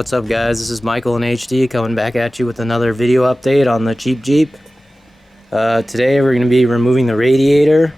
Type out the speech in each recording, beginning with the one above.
What's up guys, this is Michael in HD coming back at you with another video update on the cheap Jeep. Today we're going to be removing the radiator.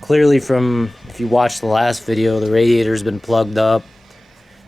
Clearly from, if you watched the last video, the radiator's been plugged up.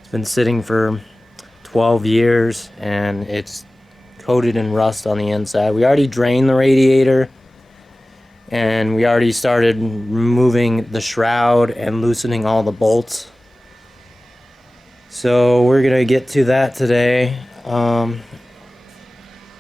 It's been sitting for 12 years and it's coated in rust on the inside. We already drained the radiator and we already started removing the shroud and loosening all the bolts. So we're gonna get to that today.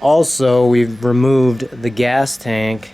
Also, we've removed the gas tank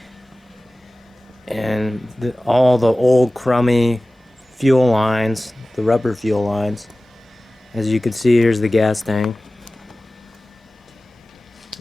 and all the old crummy fuel lines, the rubber fuel lines. As you can see, here's the gas tank.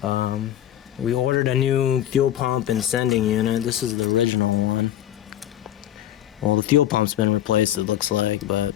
We ordered a new fuel pump and sending unit. This is the original one. Well, the fuel pump's been replaced, it looks like, but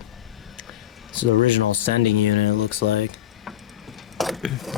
this is the original sending unit, it looks like.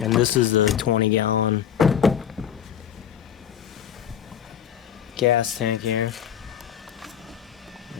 And this is the 20-gallon gas tank here.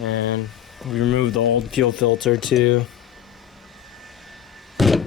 And we removed the old fuel filter too. We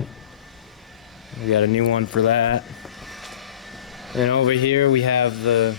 got a new one for that. And over here we have this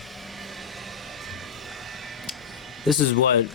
is what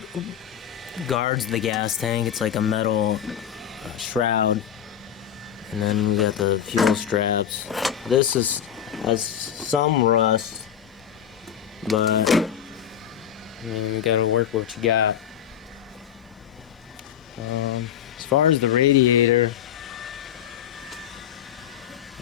guards the gas tank. It's like a metal shroud, and then we got the fuel straps. This has some rust, but I mean, you gotta work what you got. As far as the radiator,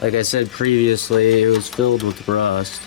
like I said previously, it was filled with rust,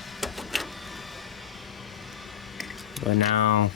but now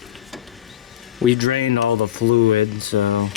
we drained all the fluid, so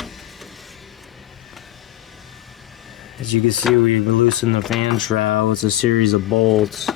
as you can see, we loosened the fan shroud. It's a series of bolts.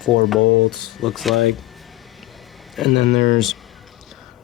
4 bolts, looks like. And then there's,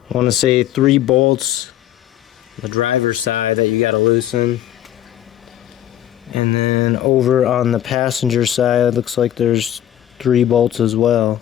I want to say, 3 bolts on the driver's side that you got to loosen. And then over on the passenger side, it looks like there's 3 bolts as well.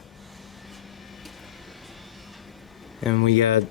And we got,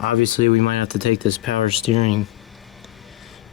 obviously we might have to take this power steering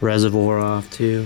reservoir off too.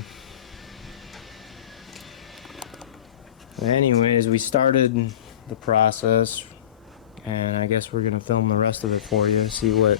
Anyways, we started the process, and I guess we're gonna film the rest of it for you, see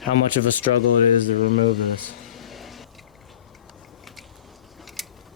how much of a struggle it is to remove this.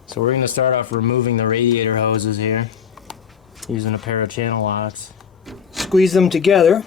So we're gonna start off removing the radiator hoses here using a pair of channel locks. Squeeze them together.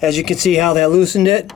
As you can see how that loosened it.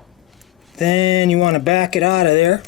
Then you want to back it out of there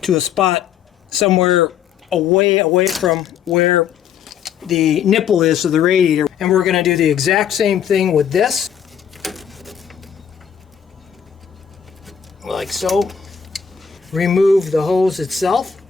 to a spot somewhere away from where the nipple is of the radiator. And we're going to do the exact same thing with this. Like so. Remove the hose itself.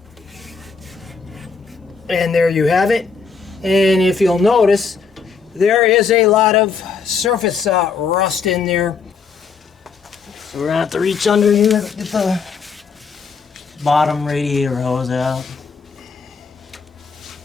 And there you have it. And if you'll notice, there is a lot of surface rust in there. So we're gonna have to reach under here to get the bottom radiator hose out.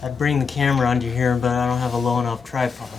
I'd bring the camera under here, but I don't have a low enough tripod.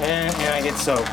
And I get soaked.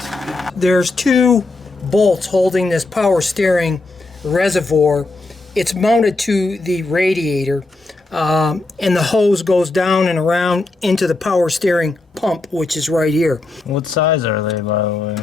There's 2 bolts holding this power steering reservoir. It's mounted to the radiator, and the hose goes down and around into the power steering pump, which is right here. What size are they, by the way?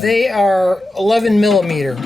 They are 11 millimeter.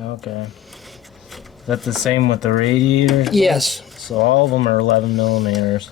Okay. Is that the same with the radiator? Yes. So all of them are 11 millimeters.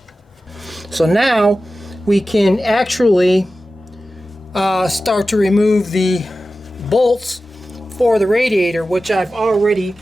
So now we can actually start to remove the bolts for the radiator, which I've already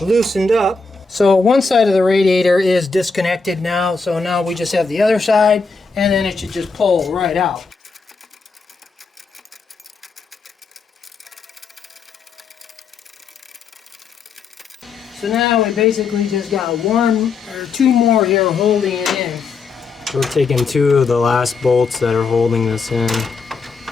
loosened up. So one side of the radiator is disconnected now, so now we just have the other side, and then it should just pull right out. So now we basically just got 1 or 2 more here holding it in. We're taking 2 of the last bolts that are holding this in.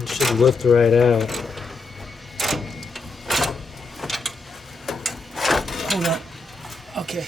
It should lift right out. Hold on. Okay.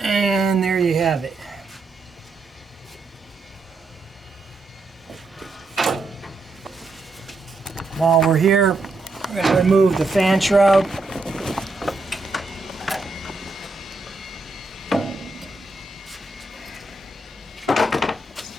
And there you have it. While we're here, we're going to remove the fan shroud.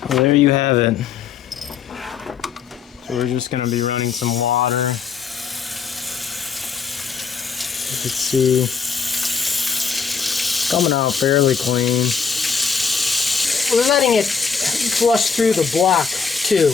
Well, there you have it. So we're just going to be running some water. You can see it's coming out fairly clean. We're letting it flush through the block too,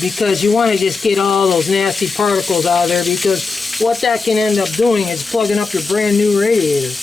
because you want to just get all those nasty particles out of there, because what that can end up doing is plugging up your brand new radiator.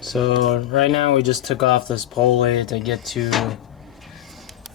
So right now we just took off this pulley to get to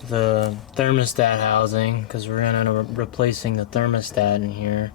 the thermostat housing, because we're going to end up replacing the thermostat in here.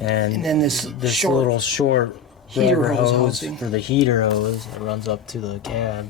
And then this little short heater rubber hose hose housing for the heater hose that runs up to the cab.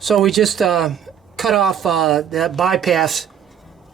So we just cut off that bypass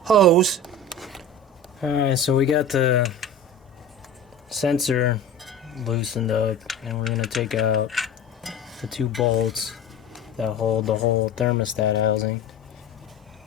hose. Alright, so we got the sensor loosened up, and we're going to take out the 2 bolts that hold the whole thermostat housing.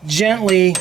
Gently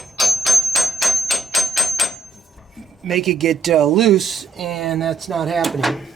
make it get loose, and that's not happening.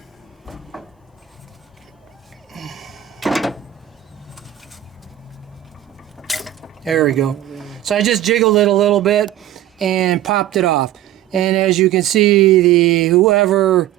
There we go. So I just jiggled it a little bit and popped it off. And as you can see, whoever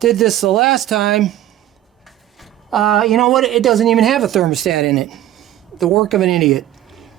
did this the last time, you know what? It doesn't even have a thermostat in it. The work of an idiot.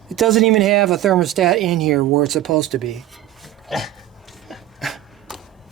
It doesn't even have a thermostat in here where it's supposed to be.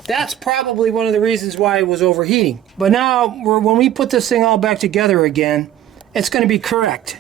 That's probably one of the reasons why it was overheating. But now, when we put this thing all back together again, it's going to be correct.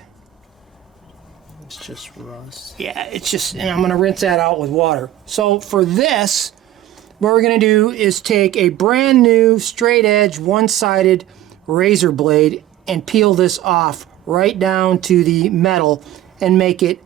It's just rust. Yeah, it's just, and I'm going to rinse that out with water. So for this, what we're going to do is take a brand new straight edge, one-sided razor blade and peel this off right down to the metal and make it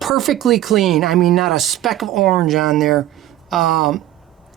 perfectly clean. I mean, not a speck of orange on there.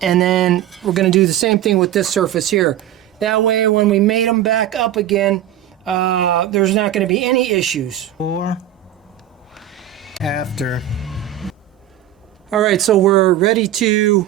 And then we're going to do the same thing with this surface here. That way, when we mate them back up again, there's not going to be any issues. Or after. All right, so we're ready to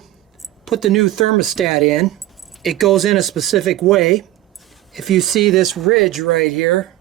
put the new thermostat in. It goes in a specific way. If you see this ridge right here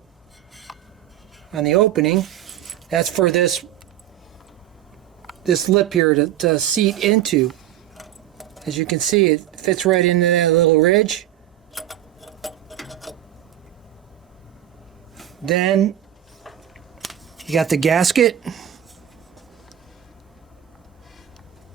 on the opening, that's for this lip here to seat into. As you can see, it fits right into that little ridge. Then you got the gasket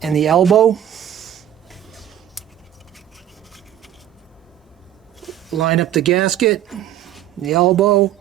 and the elbow. Line up the gasket, the elbow.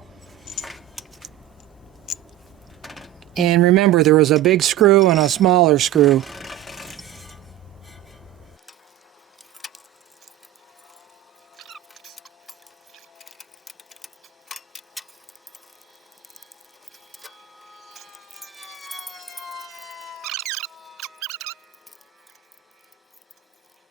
And remember, there was a big screw and a smaller screw.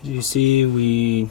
You see, we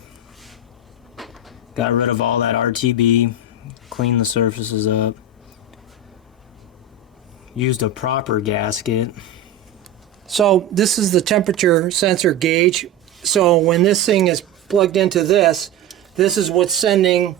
got rid of all that RTB, cleaned the surfaces up, used a proper gasket. So this is the temperature sensor gauge. So when this thing is plugged into this is what's sending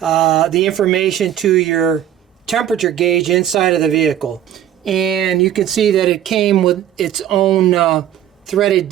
the information to your temperature gauge inside of the vehicle. And you can see that it came with its own threaded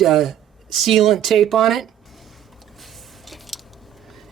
sealant tape on it.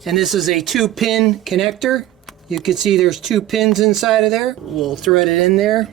And this is a 2-pin connector. You can see there's 2 pins inside of there. We'll thread it in there.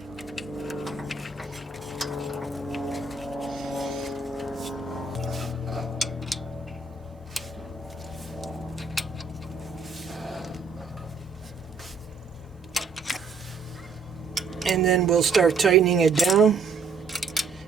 And then we'll start tightening it down.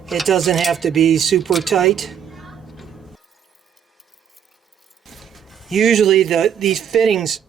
It doesn't have to be super tight. Usually these fittings,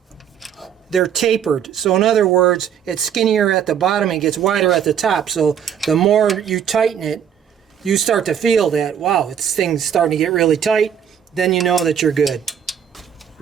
they're tapered. So in other words, it's skinnier at the bottom and gets wider at the top. So the more you tighten it, you start to feel that, wow, this thing's starting to get really tight, then you know that you're good.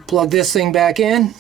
Plug this thing back in.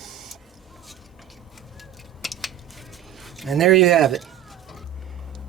And there you have it.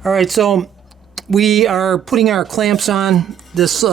All right, so we are putting our clamps on this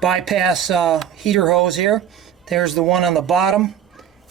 bypass heater hose here. There's the one on the bottom.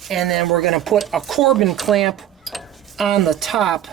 And then we're going to put a Corbin clamp on the top.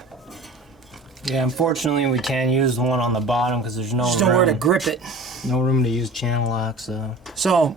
Yeah, unfortunately we can't use the one on the bottom because there's There's nowhere to grip it. No room to use channel lock, so. So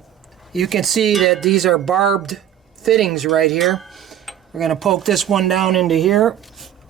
you can see that these are barbed fittings right here. We're going to poke this one down into here,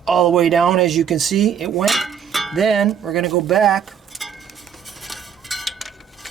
all the way down. As you can see, it went. Then we're going to go back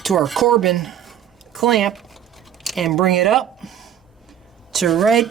to our Corbin clamp and bring it up to right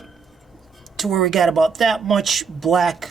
to where we got about that much black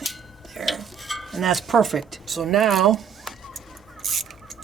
there. And that's perfect. So now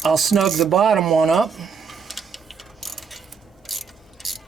I'll snug the bottom one up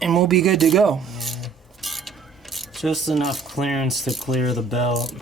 and we'll be good to go. Yeah. Just enough clearance to clear the belt.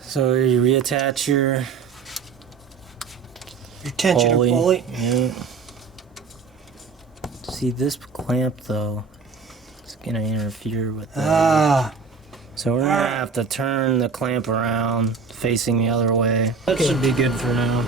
So you reattach your tension pulley. Yeah. See, this clamp though, it's gonna interfere with that. So we're gonna have to turn the clamp around, facing the other way. That should be good for now.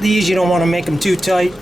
These, you don't want to make them too tight.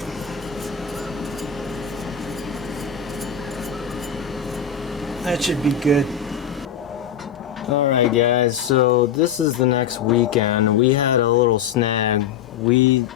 That should be good. Alright guys, so this is the next weekend. We had a little snag. We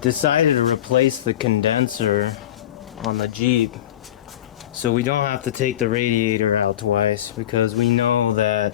decided to replace the condenser on the Jeep so we don't have to take the radiator out twice, because we know that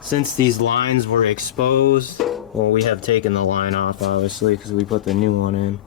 since these lines were exposed, well, we have taken the line off obviously because we put the new one in,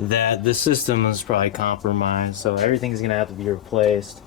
that the system is probably compromised, so everything's gonna have to be replaced.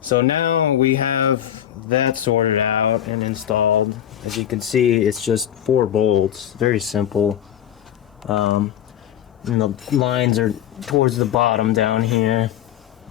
So now we have that sorted out and installed. As you can see, it's just 4 bolts, very simple. And the lines are towards the bottom down here.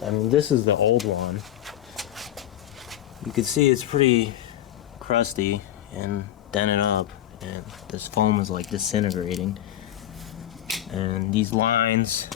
I mean, this is the old one. You can see it's pretty crusty and dented up, and this foam is like disintegrating. And these lines,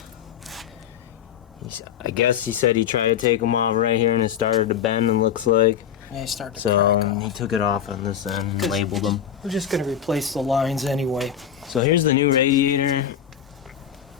I guess he said he tried to take them off right here and it started to bend, and looks like. Yeah, start to So crack off. he took it off on this end and labeled them. We're just going to replace the lines anyway. So here's the new radiator.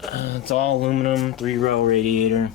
It's all aluminum, 3-row radiator.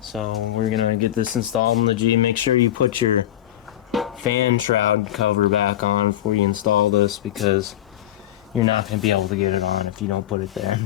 So we're gonna get this installed in the G. Make sure you put your fan shroud cover back on before you install this, because you're not gonna be able to get it on if you don't put it there.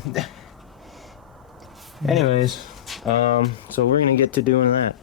Anyways, so we're gonna get to doing that.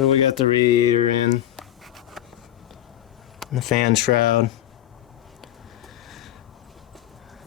So we got the radiator in, the fan shroud.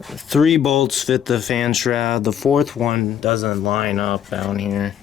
3 bolts fit the fan shroud. The 4th one doesn't line up down here.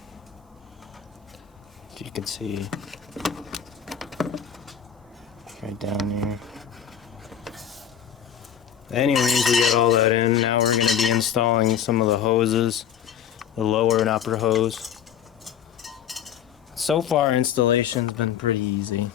As you can see, right down here. Anyways, we got all that in. Now we're going to be installing some of the hoses, the lower and upper hose. So far, installation's been pretty easy.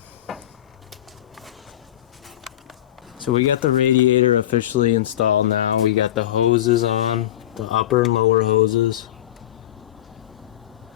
So we got the radiator officially installed now. We got the hoses on, the upper and lower hoses.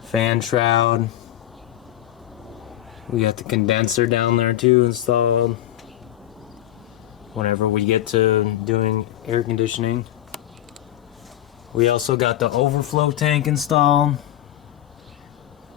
Fan shroud. We got the condenser down there too installed. Whenever we get to doing air conditioning. We also got the overflow tank installed.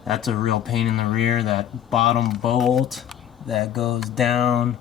That's a real pain in the rear, that bottom bolt that goes down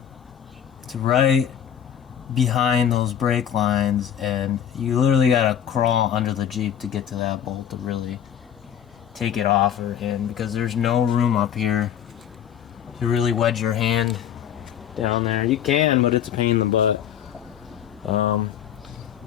to right behind those brake lines, and you literally gotta crawl under the Jeep to get to that bolt to really take it off or in, because there's no room up here to really wedge your hand down there. You can, but it's a pain in the butt.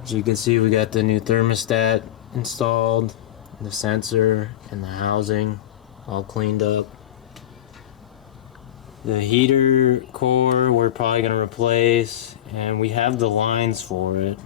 As you can see, we got the new thermostat installed, the sensor and the housing all cleaned up. The heater core we're probably gonna replace, and we have the lines for it,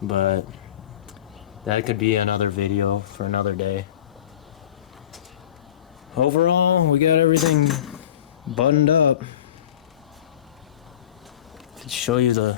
but that could be another video for another day. Overall, we got everything buttoned up. Could show you the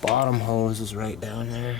bottom hose is right down there.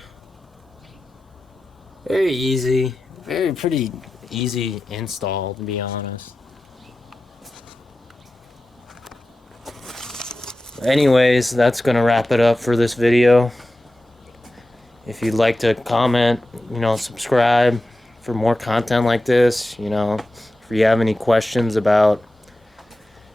Very easy, pretty easy install, to be honest. Anyways, that's gonna wrap it up for this video. If you'd like to comment, subscribe for more content like this. If you have any questions about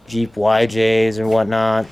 Jeep YJs or whatnot.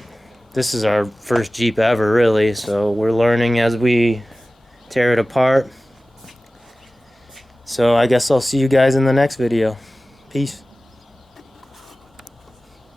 This is our first Jeep ever, really, so we're learning as we tear it apart. So I guess I'll see you guys in the next video. Peace.